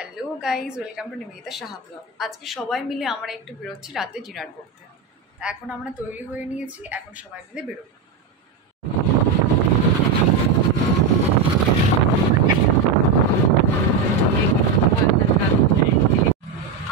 Hello guys, welcome to Nivedita Saha blog. আজকে সবাই মিলে আমরা একটু বেরোচ্ছি রাতে ডিনার করতে। এখন আমরা তৈরি হয়ে নিয়েছি, এখন সবাই মিলে বেরোবো।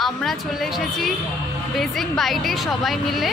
আমরা চলে এসেছি বেজিং বাইটে সবাই মিলে।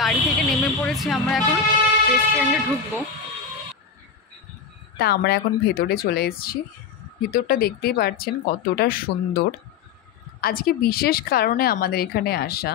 গাড়ি থেকে নেমে পড়েছি, আমরা এখন রেস্টুরেন্টে ঢুকবো। তা আমরা এখন ভেতরে চলে এসেছি। ভিতরটা দেখতেই পাচ্ছেন কতটা সুন্দর। আজকে বিশেষ কারণে আমাদের এখানে আসা।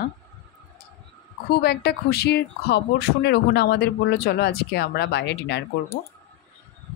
খুব একটা খুশির খবর শুনে রোহন আমাদের বললো চলো আজকে আমরা বাইরে ডিনার করব।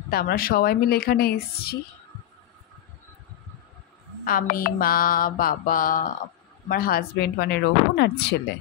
তা আমরা সবাই মিলে এখানে এসেছি, আমি, মা, বাবা, আমার হাজব্যান্ড মানে রোহন আর ছেলে।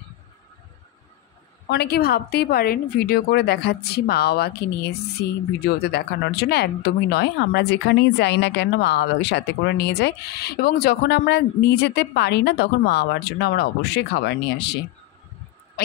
অনেকেই ভাবতেই পারেন ভিডিও করে দেখাচ্ছি, মা বাবাকে নিয়ে এসেছি ভিডিওতে দেখানোর জন্য। একদমই নয়, আমরা যেখানেই যাই না কেন মা বাবাকে সাথে করে নিয়ে যাই, এবং যখন আমরা নিয়ে যেতে পারি না তখন মা বাবার জন্য আমরা অবশ্যই খাবার নিয়ে আসি।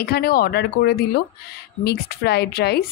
এখানেও অর্ডার করে দিল mixed fried rice,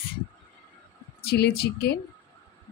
chilli chicken,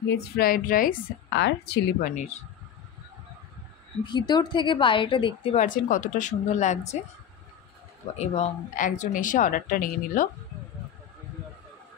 veg fried rice আর চিলি পনির। ভিতর থেকে বাইরেটা দেখতে পাচ্ছেন কতটা সুন্দর লাগছে। এবং একজন এসে অর্ডারটা নিয়ে নিল।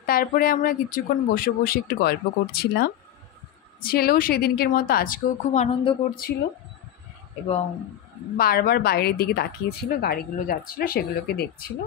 তারপরে আমরা কিছুক্ষণ বসে বসে একটু গল্প করছিলাম। ছেলেও সেদিনকের মতো আজকেও খুব আনন্দ করছিল এবং বারবার বাইরের দিকে তাকিয়েছিল, গাড়িগুলো যাচ্ছিল সেগুলোকে দেখছিল।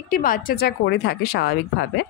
একটি বাচ্চা যা করে থাকে স্বাভাবিকভাবে।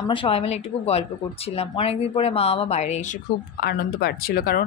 আমরা সবাই মিলে একটু খুব গল্প করছিলাম। অনেকদিন পরে মা বাবা বাইরে এসে খুব আনন্দ পাচ্ছিল, কারণ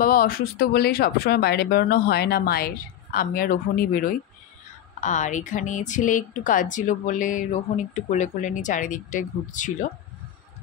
বাবা অসুস্থ বলেই সবসময় বাইরে বেরোনো হয় না মায়ের। আমি আর রোহনই বেরোই। আর এখানে ছেলে একটু কাজ ছিল বলে রোহন একটু কোলে কোলে নিয়ে চারিদিকটায় ঘুরছিল।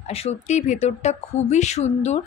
আর সত্যিই ভেতরটা খুবই সুন্দর।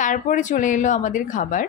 তারপরে চলে এলো আমাদের খাবার।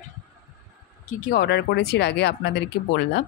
কি অর্ডার করেছি আগে আপনাদেরকে বললাম,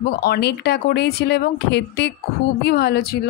এবং অনেকটা করেই ছিল এবং খেতে খুবই ভালো ছিল,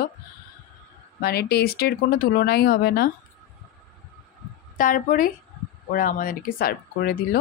মানে টেস্টের কোনো তুলনাই হবে না। তারপরে ওরা আমাদেরকে সার্ভ করে দিল।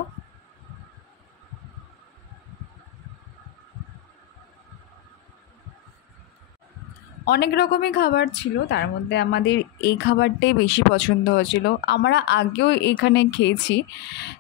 অনেক রকমই খাবার ছিল, তার মধ্যে আমাদের এই খাবারটাই বেশি পছন্দ হয়েছিল। আমরা আগেও এখানে খেয়েছি,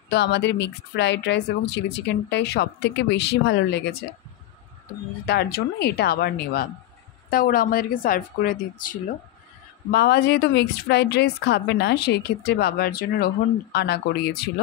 তো আমাদের মিক্সড ফ্রাইড রাইস এবং চিলি চিকেনটাই সব থেকে বেশি ভালো লেগেছে, তো তার জন্য এটা আবার নেওয়া। তা ওরা আমাদেরকে সার্ভ করে দিচ্ছিল। বাবা যেহেতু মিক্সড ফ্রাইড রাইস খাবে না, সেই ক্ষেত্রে বাবার জন্য রোহন আনা করিয়েছিল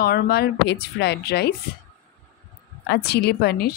নর্মাল ভেজ ফ্রাইড রাইস আর চিলি পনির।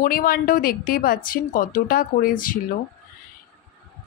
পরিমাণটাও দেখতেই পাচ্ছেন কতটা করেছিল,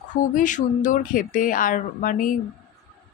খুবই সুন্দর খেতে। আর মানে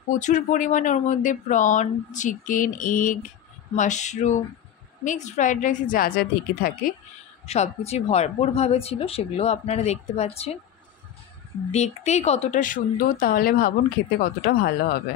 প্রচুর পরিমাণে ওর মধ্যে prawn, chicken, egg, mushroom, mixed fried রাইসে যা যা থেকে থাকে সব কিছুই ভরপুরভাবে ছিল, সেগুলো আপনারা দেখতে পাচ্ছেন। দেখতেই কতটা সুন্দর, তাহলে ভাবুন খেতে কতটা ভালো হবে।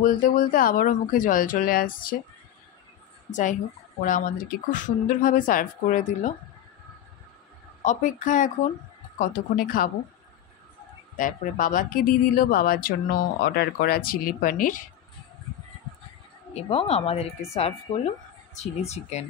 বলতে বলতে আবারও মুখে জল চলে আসছে। যাই হোক, ওরা আমাদেরকে খুব সুন্দরভাবে সার্ভ করে দিল। অপেক্ষা এখন কতক্ষণে খাবো। তারপরে বাবাকে দিয়ে দিল বাবার জন্য অর্ডার করা চিলি পনির, এবং আমাদেরকে সার্ভ করলো চিলি চিকেন।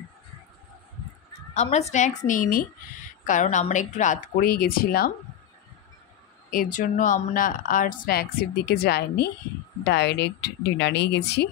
আমরা স্ন্যাক্স নিইনি, কারণ আমরা একটু রাত করেই গেছিলাম, এর জন্য আমরা আর স্ন্যাক্সের দিকে যাইনি, ডাইরেক্ট ডিনারেই গেছি।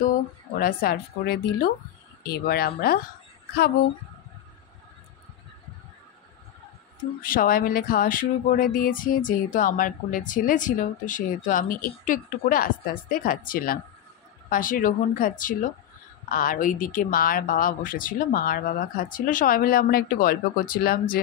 তো ওরা সার্ভ করে দিল, এবার আমরা খাবো। তো সবাই মিলে খাওয়া শুরু করে দিয়েছে। যেহেতু আমার কোলে ছেলে ছিল, তো সেহেতু আমি একটু একটু করে আস্তে আস্তে খাচ্ছিলাম। পাশে রোহন খাচ্ছিল, আর ওই দিকে মা আর বাবা বসেছিল, মা আর বাবা খাচ্ছিল। সবাই মিলে আমরা একটু গল্প করছিলাম যে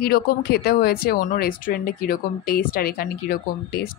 কীরকম খেতে হয়েছে, অন্য রেস্টুরেন্টে কীরকম টেস্ট আর এখানে কীরকম টেস্ট,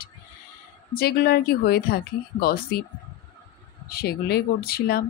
যেগুলো আর কি হয়ে থাকে গসিপ, সেগুলোই করছিলাম।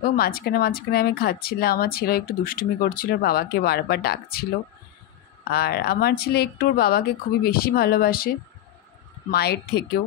এবং মাঝখানে মাঝখানে আমি খাচ্ছিলাম। আমার ছেলে একটু দুষ্টুমি করছিল, বাবাকে বারবার ডাকছিল। আর আমার ছেলে একটু ওর বাবাকে খুবই বেশি ভালোবাসে, মায়ের থেকেও।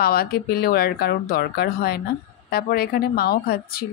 বাবাকে পেলে ওর আর কারোর দরকার হয় না। তারপর এখানে মাও খাচ্ছিল,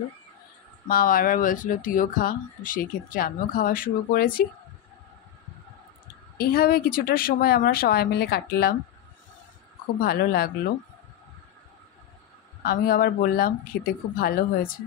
মা বারবার বলছিল তুইও খা, তো সেই ক্ষেত্রে আমিও খাওয়া শুরু করেছি। এইভাবে কিছুটা সময় আমরা সবাই মিলে কাটলাম, খুব ভালো লাগলো। আমিও আবার বললাম খেতে খুব ভালো হয়েছে।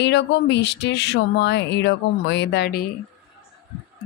এই রকম বৃষ্টির সময়, এই রকম ওয়েদারে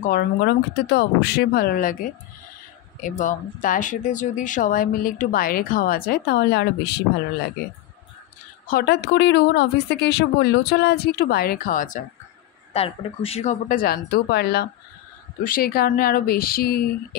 গরম গরম খেতে তো অবশ্যই ভালো লাগে, এবং তার সাথে যদি সবাই মিলে একটু বাইরে খাওয়া যায় তাহলে আরও বেশি ভালো লাগে। হঠাৎ করেই রোহন অফিস থেকে এসে বললো চলো আজকে একটু বাইরে খাওয়া যাক। তারপরে খুশির খবরটা জানতেও পারলাম, তো সেই কারণে আরও বেশি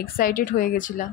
এক্সাইটেড হয়ে গেছিলাম।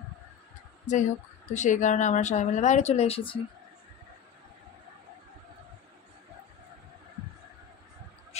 যাই হোক, তো সেই কারণে আমরা সবাই মিলে বাইরে চলে এসেছি।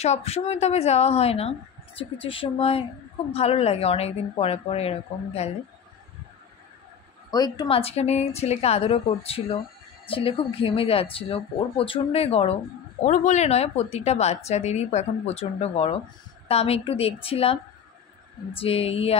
সব সময় তবে যাওয়া হয় না, কিছু কিছু সময় খুব ভালো লাগে অনেক দিন পরে পরে এরকম গেলে। ও একটু মাঝখানে ছেলেকে আদরও করছিল, ছেলে খুব ঘেমে যাচ্ছিল, ওর প্রচণ্ডই গরম, ওর বলে নয় প্রতিটা বাচ্চাদেরই এখন প্রচণ্ড গরম। তা আমি একটু দেখছিলাম যে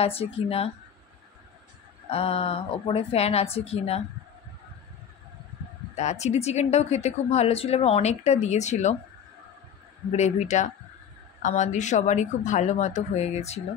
আছে কি না, ওপরে ফ্যান আছে কি না। তা চিলি চিকেনটাও খেতে খুব ভালো ছিল, এবার অনেকটা দিয়েছিল, গ্রেভিটা আমাদের সবারই খুব ভালো মতো হয়ে গেছিলো।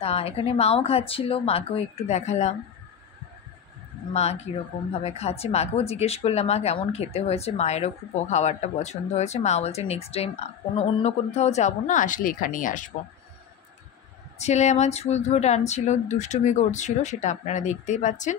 তা এখানে মাও খাচ্ছিল, মাকেও একটু দেখালাম মা কীরকমভাবে খাচ্ছে, মাকেও জিজ্ঞেস করলাম মা কেমন খেতে হয়েছে। মায়েরও খুব খাবারটা পছন্দ হয়েছে, মা বলছে নেক্সট টাইম অন্য কোথাও যাবো না, আসলে এখানেই আসবো। ছেলে আমার চুল ধরে টানছিল, দুষ্টুমি করছিল, সেটা আপনারা দেখতেই পাচ্ছেন।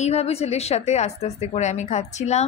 এইভাবে ছেলের সাথে আস্তে আস্তে করে আমি খাচ্ছিলাম।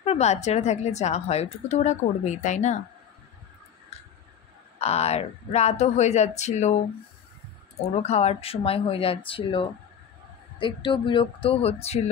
এবার বাচ্চারা থাকলে যা হয় ওটুকু তো ওরা করবেই, তাই না? আর রাতও হয়ে যাচ্ছিল, ওরও খাওয়ার সময় হয়ে যাচ্ছিল, তো একটু বিরক্ত হচ্ছিল।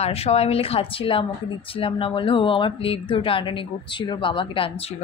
আর সবাই মিলে খাচ্ছিলাম, ওকে দিচ্ছিলাম না বলে ও আমার প্লেট ধরে টানাটানি করছিল, বাবাকে টানছিল।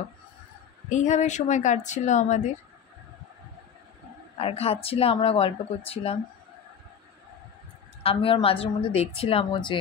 এইভাবে সময় কাটছিল আমাদের, আর খাচ্ছিলাম, আমরা গল্প করছিলাম। আমি ওর মাঝের মধ্যে দেখছিলামও যে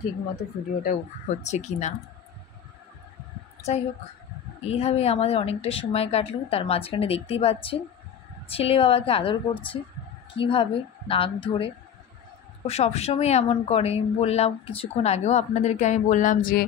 ঠিকমতো ভিডিওটা হচ্ছে কি না। যাই হোক, এইভাবেই আমাদের অনেকটা সময় কাটলো। তার মাঝখানে দেখতেই পাচ্ছেন ছেলে বাবাকে আদর করছে কিভাবে, নাক ধরে। ও সবসময় এমন করে, বললাম কিছুক্ষণ আগেও আপনাদেরকে আমি বললাম যে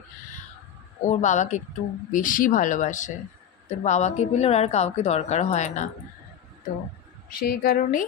ওর বাবাকে একটু বেশি ভালোবাসে, তোর বাবাকে পেলে ওর আর কাউকে দরকার হয় না। তো সেই কারণেই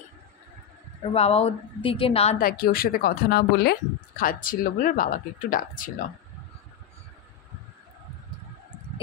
ওর বাবা ওর দিকে না তাকিয়ে ওর সাথে কথা না বলে খাচ্ছিল বলে ওর বাবাকে একটু ডাকছিল।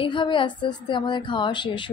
এইভাবে আস্তে আস্তে আমাদের খাওয়া শেষ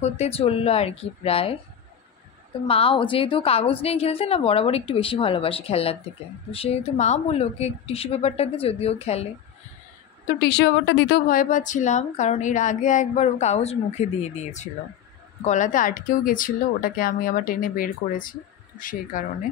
হতে চললো আর কি প্রায়। তো মাও যেহেতু কাগজ নিয়ে খেলতে না বরাবর একটু বেশি ভালোবাসে খেলনার থেকে, তো সেহেতু মা বললো ওকে টিস্যু পেপারটা দিয়ে যদিও খেলে। তো টিস্যু পেপারটা দিতেও ভয় পাচ্ছিলাম, কারণ এর আগে একবার ও কাগজ মুখে দিয়ে দিয়েছিল, গলাতে আটকেও গেছিলো, ওটাকে আমি আবার টেনে বের করেছি, তো সেই কারণে।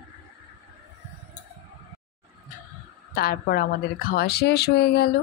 তারপর আমাদের খাওয়া শেষ হয়ে গেল,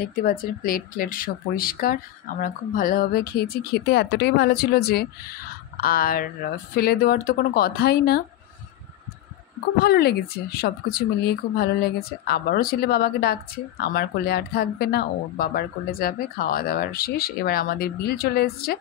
দেখতে পাচ্ছেন প্লেট সব পরিষ্কার, আমরা খুব ভালোভাবে খেয়েছি। খেতে এতটাই ভালো ছিল যে আর ফেলে দেওয়ার তো কোনো কথাই না, খুব ভালো লেগেছে, সব কিছু মিলিয়ে খুব ভালো লেগেছে। আবারও ছেলে বাবাকে ডাকছে, আমার কোলে আর থাকবে না, ওর বাবার কোলে যাবে। খাওয়া দাওয়ার শেষ, এবার আমাদের বিল চলে এসছে,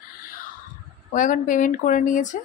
ও এখন পেমেন্ট করে নিয়েছে।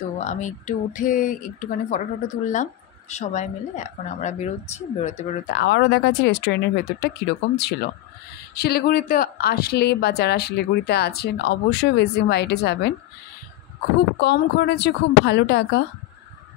তো আমি একটু উঠে একটুখানি ফটো তুললাম সবাই মিলে। এখন আমরা বেরোচ্ছি, বেরোতে আবারও দেখাচ্ছি রেস্টুরেন্টের ভেতরটা কীরকম ছিল। শিলিগুড়িতে আসলে বা যারা শিলিগুড়িতে আছেন অবশ্যই ওয়েজিং বাইটে যাবেন, খুব কম খরচে খুব ভালো টাকা,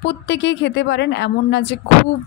প্রত্যেকেই খেতে পারেন, এমন না যে খুব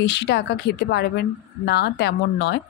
বেশি টাকা খেতে পারবেন না, তেমন নয়।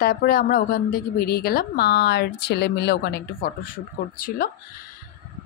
তারপরে আমরা ওখান থেকে বেরিয়ে গেলাম, মা আর ছেলে মিলে ওখানে একটু ফটোশ্যুট করছিল।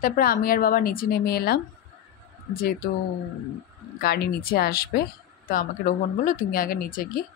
তারপরে আমি আর বাবা নিচে নেমে এলাম, যেহেতু গাড়ি নিচে আসবে, তো আমাকে রোহন বললো তুমি আগে নিচে গিয়ে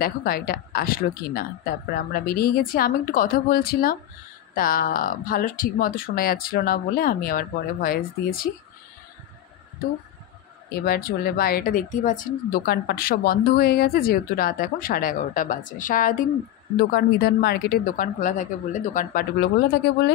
দেখো গাড়িটা আসলো কি না। তারপরে আমরা বেরিয়ে গেছি, আমি একটু কথা বলছিলাম, তা ভালো ঠিক মতো শোনা যাচ্ছিলো না বলে আমি আবার পরে ভয়েস দিয়েছি। তো এবার চলে বাইরেটা দেখতেই পাচ্ছেন, দোকানপাট সব বন্ধ হয়ে গেছে, যেহেতু রাত এখন 11:30 বাজে। সারাদিন দোকান বিধান মার্কেটের দোকান খোলা থাকে বলে, দোকানপাটগুলো খোলা থাকে বলে,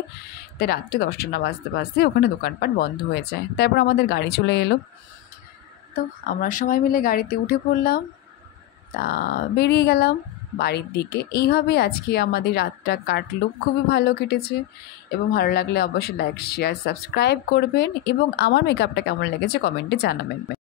তাই রাত্রে 10টা না বাজতে ওখানে দোকানপাট বন্ধ হয়ে যায়। তারপর আমাদের গাড়ি চলে এলো, তো আমরা সবাই মিলে গাড়িতে উঠে পড়লাম, তা বেরিয়ে গেলাম বাড়ির দিকে। এইভাবেই আজকে আমাদের রাতটা কাটলো, খুবই ভালো কেটেছে। এবং ভালো লাগলে অবশ্যই লাইক শেয়ার সাবস্ক্রাইব করবেন, এবং আমার মেকআপটা কেমন লেগেছে কমেন্টে জানাবেন।